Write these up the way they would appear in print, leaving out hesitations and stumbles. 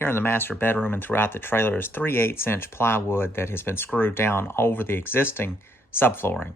here in the master bedroom and throughout the trailer is 3/8" plywood that has been screwed down over the existing subflooring.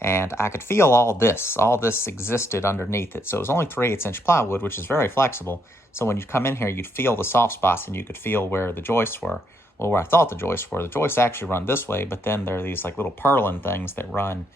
And I could feel all this existed underneath it. So it was only 3/8" plywood, which is very flexible. So when you come in here, you'd feel the soft spots and you could feel where the joists were. Well, where I thought the joists were. The joists actually run this way, but then there are these like little purlin things that run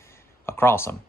across them.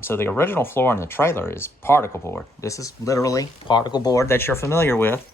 So the original floor in the trailer is particle board. This is literally particle board that you're familiar with.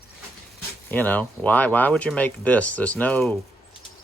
You know, why would you make this? There's no,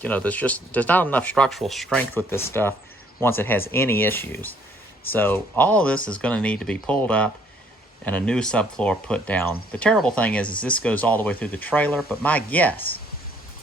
there's not enough structural strength with this stuff once it has any issues. So all of this is going to need to be pulled up and a new subfloor put down. The terrible thing is this goes all the way through the trailer, but my guess,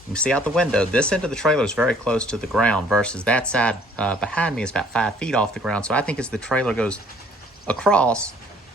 you can see out the window, this end of the trailer is very close to the ground versus that side behind me is about 5 feet off the ground. So I think as the trailer goes across,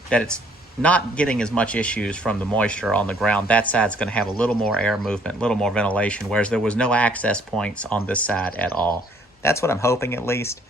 that it's not getting as much issues from the moisture on the ground. That side's going to have a little more air movement, a little more ventilation, whereas there was no access points on this side at all. That's what I'm hoping, at least.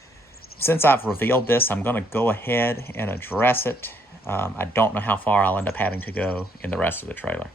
Since I've revealed this, I'm going to go ahead and address it. I don't know how far I'll end up having to go in the rest of the trailer.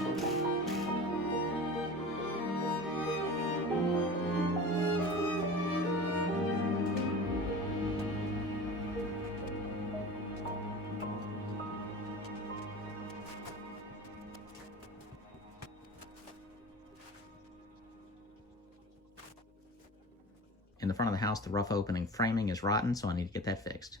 In the front of the house, the rough opening framing is rotten, so I need to get that fixed.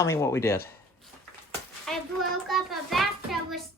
tell me what we did. I broke up a bathtub with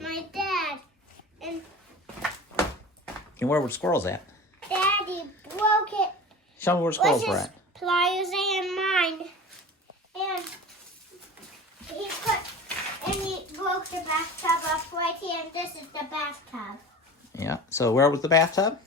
my dad. And where were the squirrels at? Daddy broke it. Show me where the squirrels were at. Pliers and mine. And he broke the bathtub up right here, and this is the bathtub. Yeah. So where was the bathtub?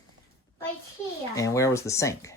Right here. And where was the sink?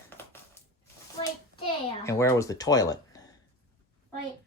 Right there. And where was the toilet? Right,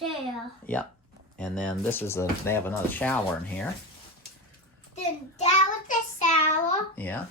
there. Yep. And then this is they have another shower in here. Then that was the shower. Yeah.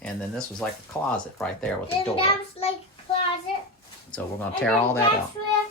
And then this was like a closet right there with the Then door. that was like a closet. So we're going to tear all that out. That's where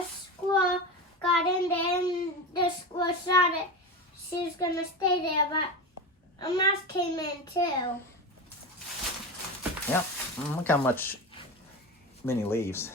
a squirrel got in there, and the squirrel thought that she was going to stay there, but a mouse came in too. Yep. Look how much many leaves.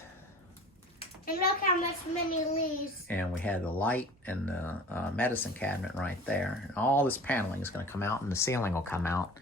And look how much many leaves. And we had the light and the medicine cabinet right there. And all this paneling is going to come out, and the ceiling will come out,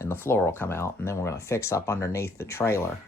and the floor will come out, and then we're going to fix up underneath the trailer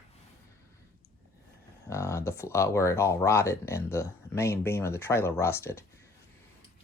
where it all rotted and the main beam of the trailer rusted.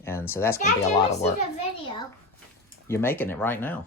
And so that's going to be a lot of work. Dad, let me see the video. You're making it right now.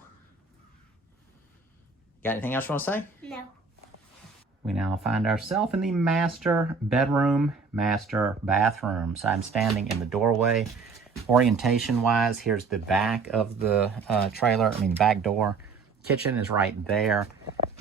Got anything else you want to say? No. We now find ourselves in the master bedroom, master bathroom. So I'm standing in the doorway. Orientation-wise, here's the back of the trailer, back door. Kitchen is right there.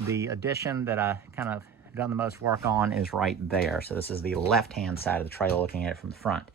The addition that I kind of done the most work on is right there. So this is the left-hand side of the trailer, looking at it from the front.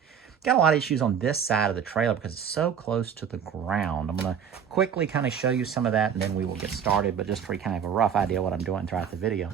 Got a lot of issues on this side of the trailer because it's so close to the ground. I'm going to quickly kind of show you some of that, and then we will get started, but just for you kind of have a rough idea what I'm doing throughout the video.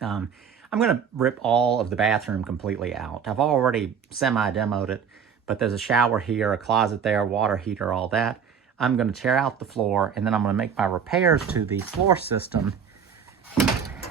I'm going to rip all of the bathroom completely out. I've already semi-demoed it, but there's a shower here, a closet there, water heater, all that. I'm going to tear out the floor, and then I'm going to make my repairs to the floor system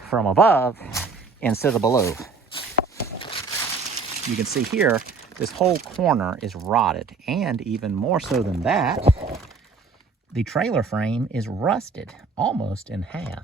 from above instead of below. You can see here, this whole corner is rotted, and even more so than that, the trailer frame is rusted almost in half.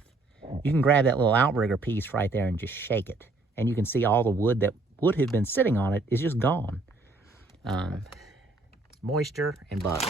You can grab that little outrigger piece right there and just shake it, and you can see all the wood that would have been sitting on it is just gone. Moisture and bugs.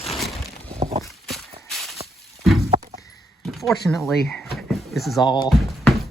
Fortunately, this is all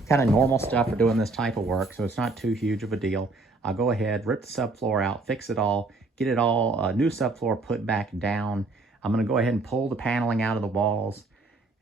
kind of normal stuff for doing this type of work, so it's not too huge of a deal. I'll go ahead, rip the subfloor out, fix it all, get it all, new subfloor put back down. I'm going to go ahead and pull the paneling out of the walls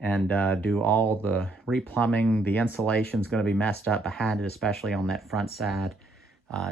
and do all the replumbing. The insulation's going to be messed up behind it, especially on that front side.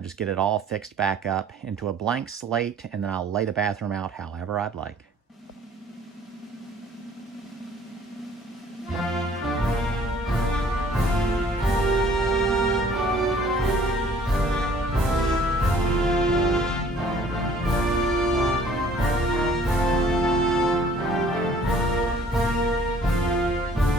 Just get it all fixed back up into a blank slate, and then I'll lay the bathroom out however I'd like.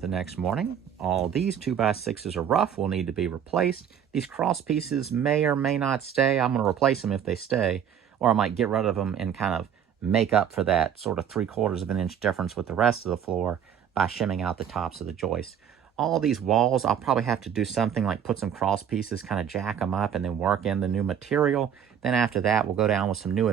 The next morning, all these 2x6s are rough, will need to be replaced. These cross pieces may or may not stay. I'm going to replace them if they stay, or I might get rid of them and kind of make up for that sort of 3/4 of an inch difference with the rest of the floor by shimming out the tops of the joists. All these walls, I'll probably have to do something like put some cross pieces, kind of jack them up, and then work in the new material. Then after that, we'll go down with some new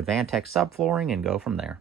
Advantex subflooring and go from there.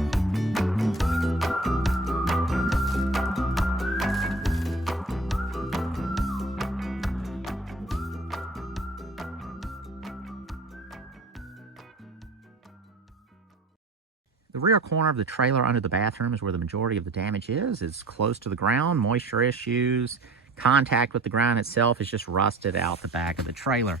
The rear corner of the trailer under the bathroom is where the majority of the damage is. It's close to the ground, moisture issues, contact with the ground itself is just rusted out the back of the trailer.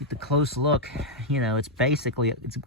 Get the close look, you know, it's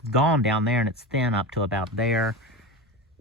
gone down there and it's thin up to about there.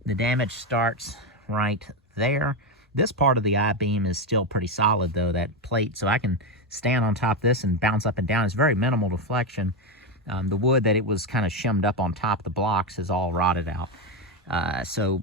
The damage starts right there. This part of the I-beam is still pretty solid though, that plate, so I can stand on top of this and bounce up and down. It's very minimal deflection. The wood that it was kind of shimmed up on top of the blocks is all rotted out. So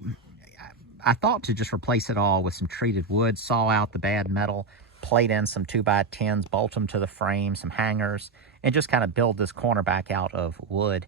I thought to just replace it all with some treated wood, saw out the bad metal, plate in some 2x10s, bolt them to the frame, some hangers, and just kind of build this corner back out of wood.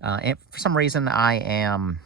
And for some reason, I am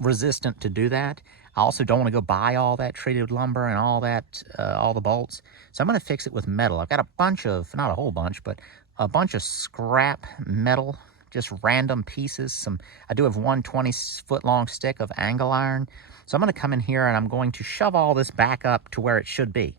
resistant to do that. I also don't want to go buy all that treated lumber and all that, all the bolts. So I'm going to fix it with metal. I've got a bunch of, not a whole bunch, but a bunch of scrap metal, just random pieces. I do have one 20-foot long stick of angle iron. So I'm going to come in here and I'm going to shove all this back up to where it should be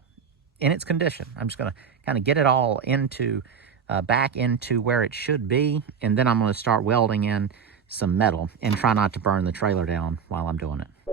in its condition. I'm just going to kind of get it all into back into where it should be, and then I'm going to start welding in some metal and try not to burn the trailer down while I'm doing it.